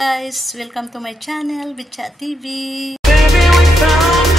Guys, welcome to my channel, Bitchat TV. Baby, we found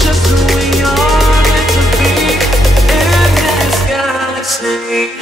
just who we are meant to be in this galaxy.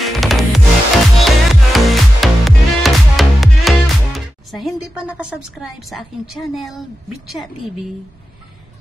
Sa hindi pa nakasubscribe sa aking channel, Bitchat TV,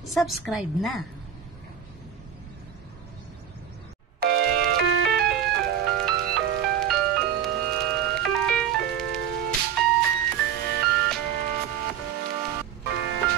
subscribe na.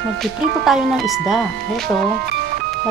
Magpiprito tayo ng isda. Ito,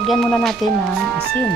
lagyan muna natin ng asin.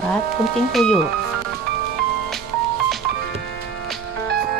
At kunting tuyo.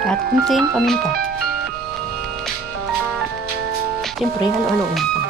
At kunting paminta. Siyempre, halo-haloin natin.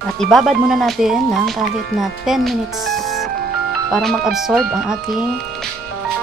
At ibabad muna natin ng kahit na 10 minutes para mag-absorb ang ating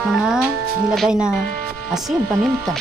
mga nilagay na asin, paminta,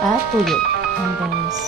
at tuyo. Ayan guys.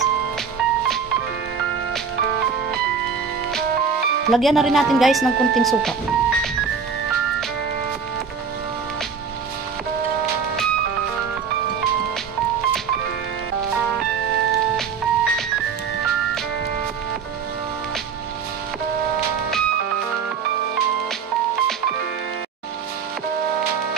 Lagyan na rin natin guys ng kunting suka.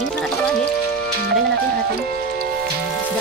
Init na natin ito lagi. Lagay na natin ang ating isda.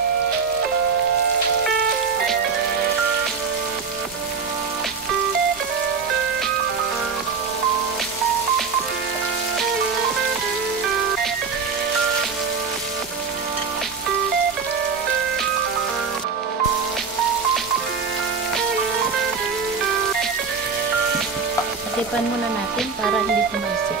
Tipan muna natin para hindi tumalsik.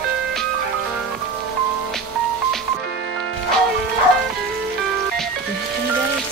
Ayan guys.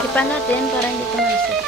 Tipan natin para hindi tumalsik.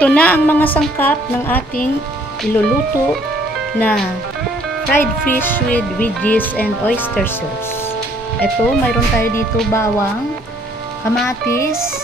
Ito na ang mga sangkap ng ating iluluto na fried fish with veggies and oyster sauce. Ito, mayroon tayo dito bawang, kamatis,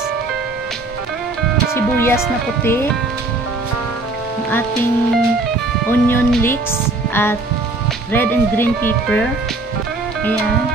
sibuyas na puti, ang ating onion leeks at red and green pepper. Ayan.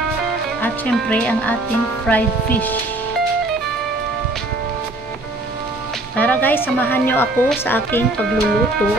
At syempre ang ating fried fish. Tara guys, samahan nyo ako sa aking pagluluto.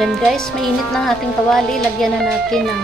Yan guys, mainit na ang ating kawali. Lagyan na natin ng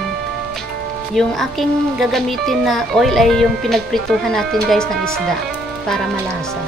yung aking gagamitin na oil ay yung pinagprituhan natin guys ng isda. para malasa.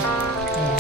Ayan.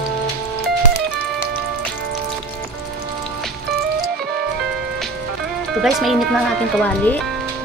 Ito guys, mainit na ang ating kawali.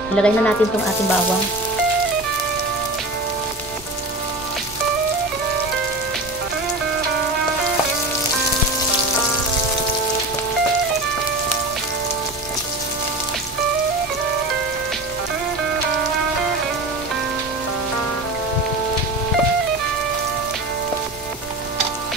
Ilagay na natin itong ating bawang.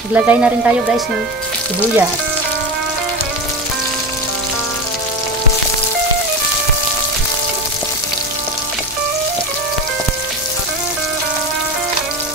Maglagay na rin tayo guys ng sibuyas.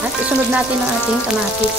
At isunod natin ang ating kamatis.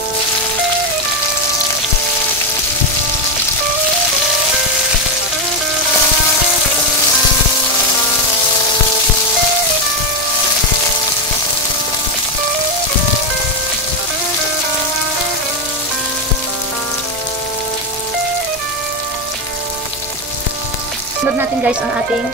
Sunod natin guys ang ating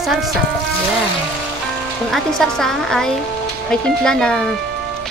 sarsa. Ayan. Yung ating sarsa ay may timpla na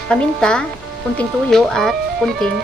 paminta, kunting tuyo at kunting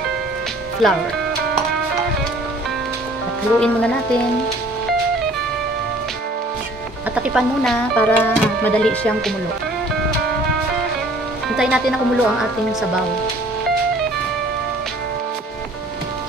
flour. At haluin muna natin. At takipan muna para madali siyang kumulo. Hintayin natin na kumulo ang ating sabaw.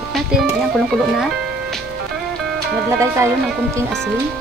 Check natin. Ayan, kulong-kulo na. Maglagay tayo ng kunting asin.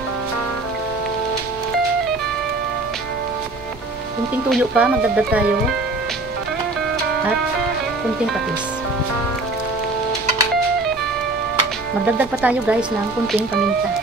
Kunting tuyo pa, magdagdag tayo. At kunting patis. Magdagdag pa tayo guys ng kunting paminta.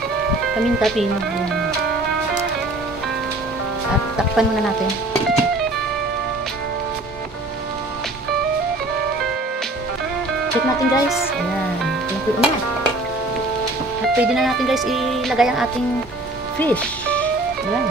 Paminta pino. Ayan. At takpan muna natin. Check natin guys. Ayan. Kulong-kulo na. At pwede na natin guys ilagay ang ating fish. Ayan.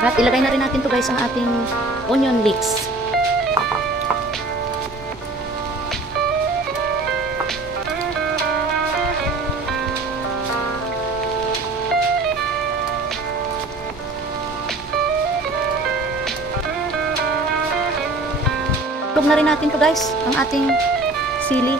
At ilagay na rin natin to guys ang ating onion leeks. Tug na rin natin to guys, ang ating sili,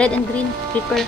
red and green pepper.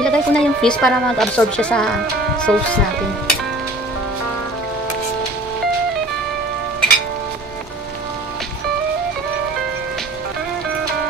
Nilagay ko na yung fish para mag-absorb siya sa sauce natin.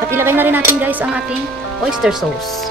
At ilagay na rin natin guys ang ating oyster sauce.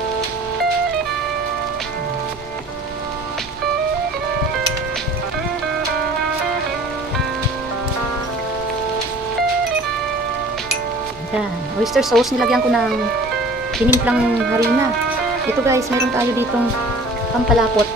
Yan. Oyster sauce, nilagyan ko ng tinimplang harina. Ito guys, meron tayo ditong pampalapot.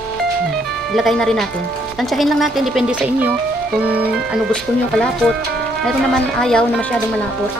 Ilagay na rin natin. Tansyahin lang natin, depende sa inyo kung ano gusto nyo kalapot. Mayroon naman ayaw na masyadong malapot.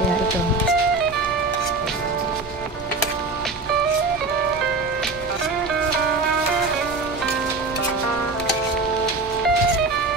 Kaya ito.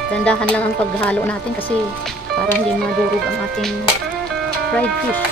Dandahan lang ang paghalo natin kasi para hindi madurog ang ating fried fish.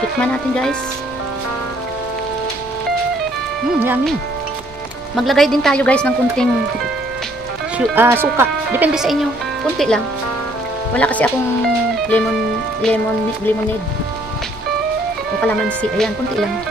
Tikman natin guys. Yummy. Maglagay din tayo guys ng kunting suka. Depende sa inyo. Kunti lang. Wala kasi akong lemonade. O kalamansi. Ayan, kunti lang.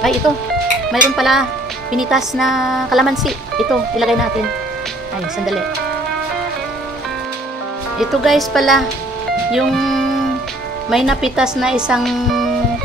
Ay, ito. Mayroon pala pinitas na kalamansi. Ito, ilagay natin. Ay, sandali. Ito guys pala, yung may napitas na isang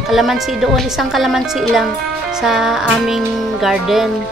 kalamansi doon. Isang kalamansi lang sa aming garden.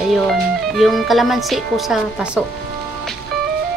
Ayun. Yung kalamansi ko sa paso.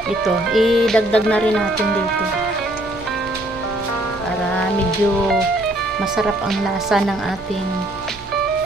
Ito, idagdag na rin natin dito. Para medyo masarap ang lasa ng ating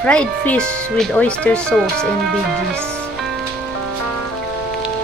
fried fish with oyster sauce and veggies.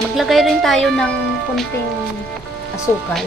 Maglagay rin tayo ng kunting asukal.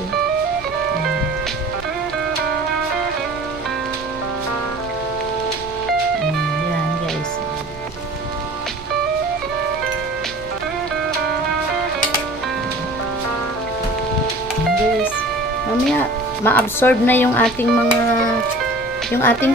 ma-absorb na yung ating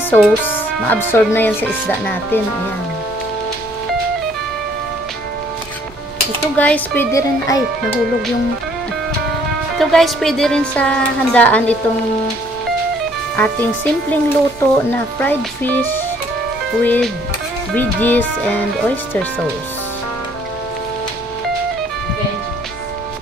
sauce, ma-absorb na yan sa isda natin. Ayan. Ito guys, pwede rin, nahulog yung, ito guys, pwede rin sa handaan itong ating simpleng luto na fried fish with veggies and oyster sauce.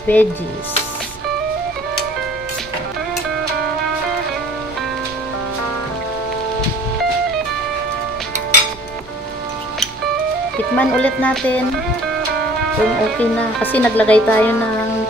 Veggies. Tikman ulit natin kung okay na. Kasi naglagay tayo ng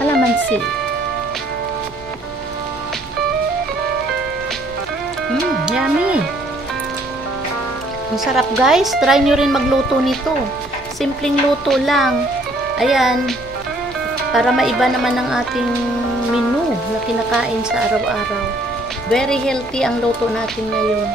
kalamansi. Yummy! Ang sarap guys. Try nyo rin magluto nito. Simpleng luto lang. Ayan. Para maiba naman ang ating menu na kinakain sa araw-araw. Very healthy ang luto natin ngayon.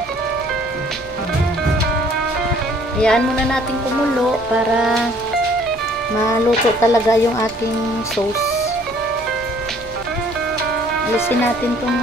Hayaan muna natin kumulo para maluto talaga yung ating sauce. Alisin natin tong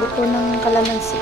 buto ng kalamansi.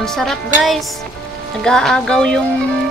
Ang sarap guys. Nag-aagaw yung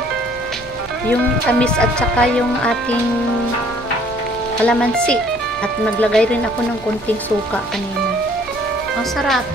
tamis at saka yung ating kalamansi. At naglagay rin ako ng konting suka kanina. Ang sarap.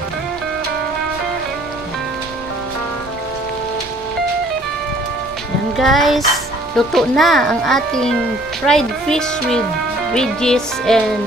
Yan guys. Luto na ang ating fried fish with veggies and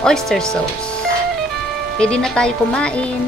oyster sauce. Pwede na tayo kumain.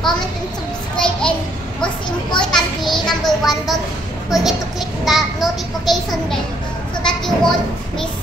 comment and subscribe, and most importantly, number 1, don't forget to click the notification bell so that you won't miss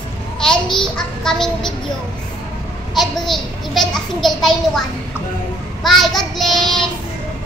any upcoming videos. Even a single tiny one. Bye, God bless.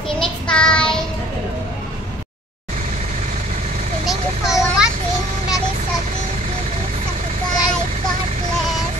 See you next time. Thank you for watching. That is a thing. Subscribe. God bless.